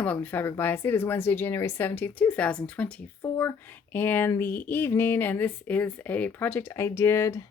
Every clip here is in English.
and welcome to Fabric Bias. It is Wednesday, January 17th, 2024, and the evening, and this is a project I did.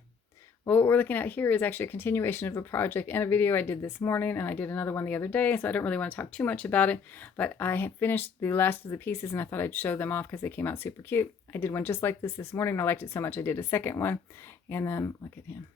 Well, what we're looking at here is actually a continuation of a project and a video I did this morning, and I did another one the other day, so I don't really want to talk too much about it, but I have finished the last of the pieces, and I thought I'd show them off because they came out super cute. I did one just like this morning, and I liked it so much I did a second one, and then look at him.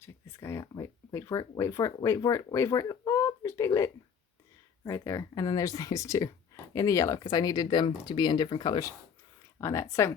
Check this guy out. Wait for it, wait for it, wait for it, wait for it. Oh, there's Piglet. Right there. And then there's these two in the yellow because I needed them to be in different colors on that. So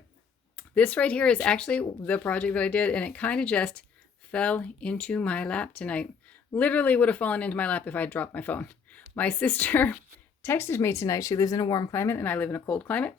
this right here is actually the project that I did, and it kind of just fell into my lap tonight. Literally would have fallen into my lap if I had dropped my phone. My sister texted me tonight. She lives in a warm climate and I live in a cold climate.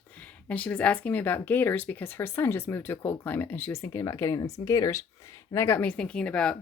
And she was asking me about gaiters because her son just moved to a cold climate and she was thinking about getting them some gaiters. And that got me thinking about,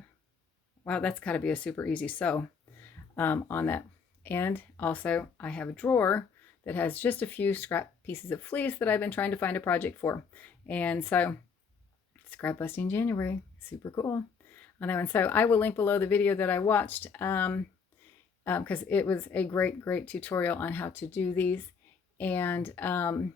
wow, that's got to be a super easy sew on that. And also I have a drawer that has just a few scrap pieces of fleece that I've been trying to find a project for. And so Scrap Busting January, super cool on that one. So I will link below the video that I watched because it was a great tutorial on how to do these. And I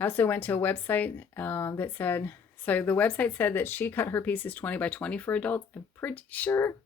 also went to a website that said, so the website said that she cut her pieces 20 by 20 for adults. I'm pretty sure.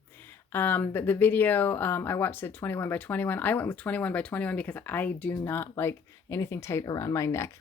But the video I watched said 21 by 21. I went with 21 by 21 because I do not like anything tight around my neck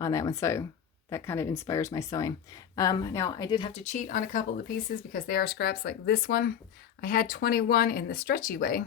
on that one. So that kind of inspires my sewing. Now I did have to cheat on a couple of the pieces because they are scraps like this one. I had 21 in the stretchy way,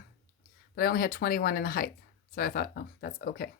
but I only had 21 in the height. So I thought, oh, that's okay.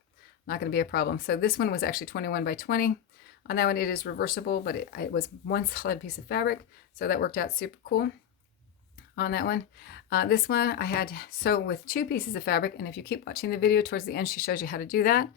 Not going to be a problem. So this one was actually 21 by 20. On that one, it is reversible, but it was one solid piece of fabric. So that worked out super cool on that one. This one I had sew with two pieces of fabric, and if you keep watching the video towards the end, she shows you how to do that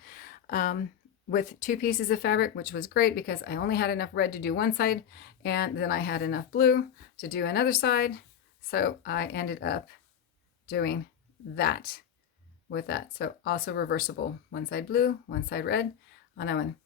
with two pieces of fabric, which was great because I only had enough red to do one side, and then I had enough blue to do another side. So I ended up doing that with that. So also reversible, one side blue, one side red on that one.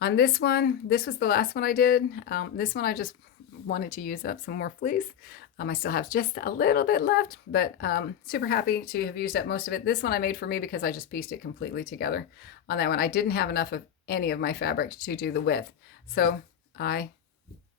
On this one, this was the last one I did. This one I just wanted to use up some more fleece. I still have just a little bit left, but super happy to have used up most of it. This one I made for me because I just pieced it completely together on that one. I didn't have enough of any of my fabric to do the width, so I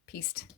pieced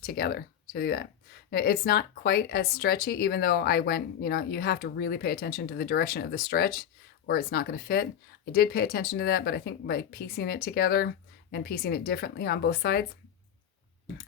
together to do that. It's not quite as stretchy, even though I went, you have to really pay attention to the direction of the stretch or it's not going to fit. I did pay attention to that, but I think by piecing it together and piecing it differently on both sides,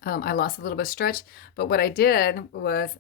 I lost a little bit of stretch. But what I did was,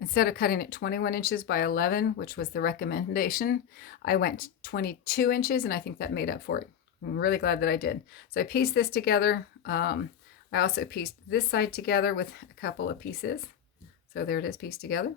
instead of cutting it 21 inches by 11, which was the recommendation, I went 22 inches, and I think that made up for it. I'm really glad that I did. So I pieced this together. I also pieced this side together with a couple of pieces. So there it is, pieced together.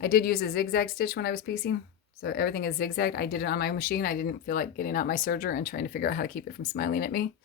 I did use a zigzag stitch when I was piecing. So everything is zigzagged. I did it on my machine. I didn't feel like getting out my serger and trying to figure out how to keep it from smiling at me.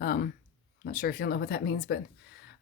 Not sure if you'll know what that means, but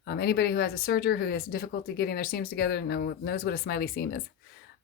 anybody who has a serger who has difficulty getting their seams together knows what a smiley seam is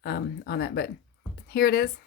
on that. But here it is.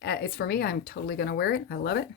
It's for me. I'm totally going to wear it. I love it.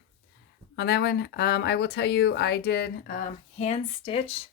On that one, I will tell you, I did hand stitch.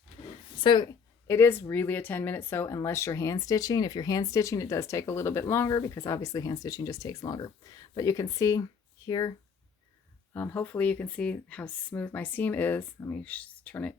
So it is really a 10-minute sew unless you're hand stitching. If you're hand stitching, it does take a little bit longer because obviously hand stitching just takes longer. But you can see here, hopefully you can see how smooth my seam is. Let me just turn it.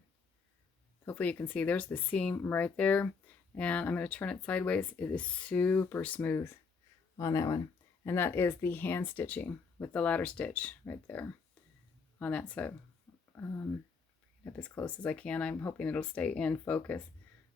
Hopefully you can see there's the seam right there. And I'm going to turn it sideways. It is super smooth on that one. And that is the hand stitching with the ladder stitch right there on that. So bring it up as close as I can. I'm hoping it'll stay in focus.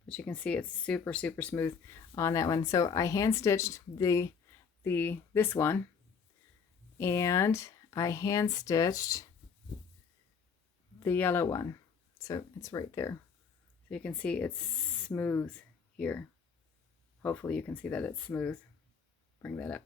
But you can see it's super smooth on that one. So I hand stitched this one, and I hand stitched the yellow one. So it's right there. So you can see it's smooth here. Hopefully you can see that it's smooth. Bring that up.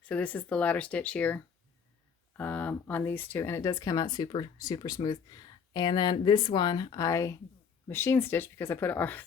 So this is the ladder stitch here on these two, and it does come out super smooth. And then this one I machine stitched because I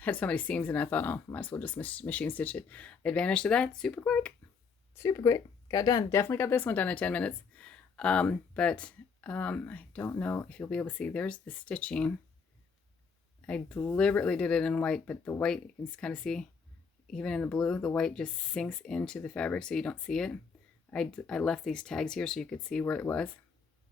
had so many seams, and I thought, oh, might as well just machine stitch it. Advantage to that, super quick. Got done. Definitely got this one done in 10 minutes. But I don't know if you'll be able to see. There's the stitching. I deliberately did it in white, but the white, you can kind of see, even in the blue, the white just sinks into the fabric so you don't see it. I left these tags here so you could see where it was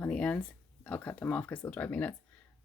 on the ends. I'll cut them off because they'll drive me nuts.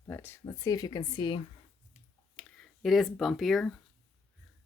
But let's see if you can see. It is bumpier,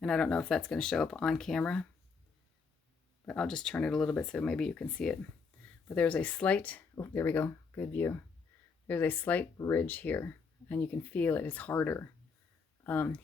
and I don't know if that's going to show up on camera, but I'll just turn it a little bit so maybe you can see it. But there's a slight, oh, there we go, good view. There's a slight ridge here, and you can feel it is harder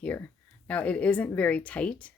here. Now, it isn't very tight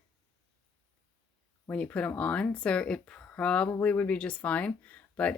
when you put them on, so it probably would be just fine. But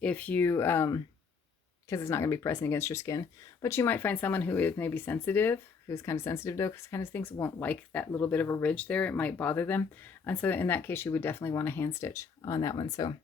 if you, because it's not going to be pressing against your skin, but you might find someone who is maybe sensitive, who's kind of sensitive to those kind of things, won't like that little bit of a ridge there. It might bother them. And so in that case, you would definitely want to hand stitch on that one. So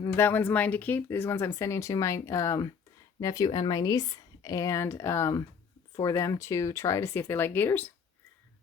that one's mine to keep. These ones I'm sending to my nephew and my niece, and for them to try to see if they like gaiters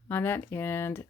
on that. And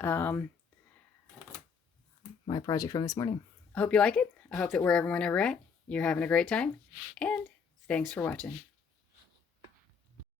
my project from this morning. I hope you like it. I hope that wherever, whenever at, you're having a great time. And thanks for watching.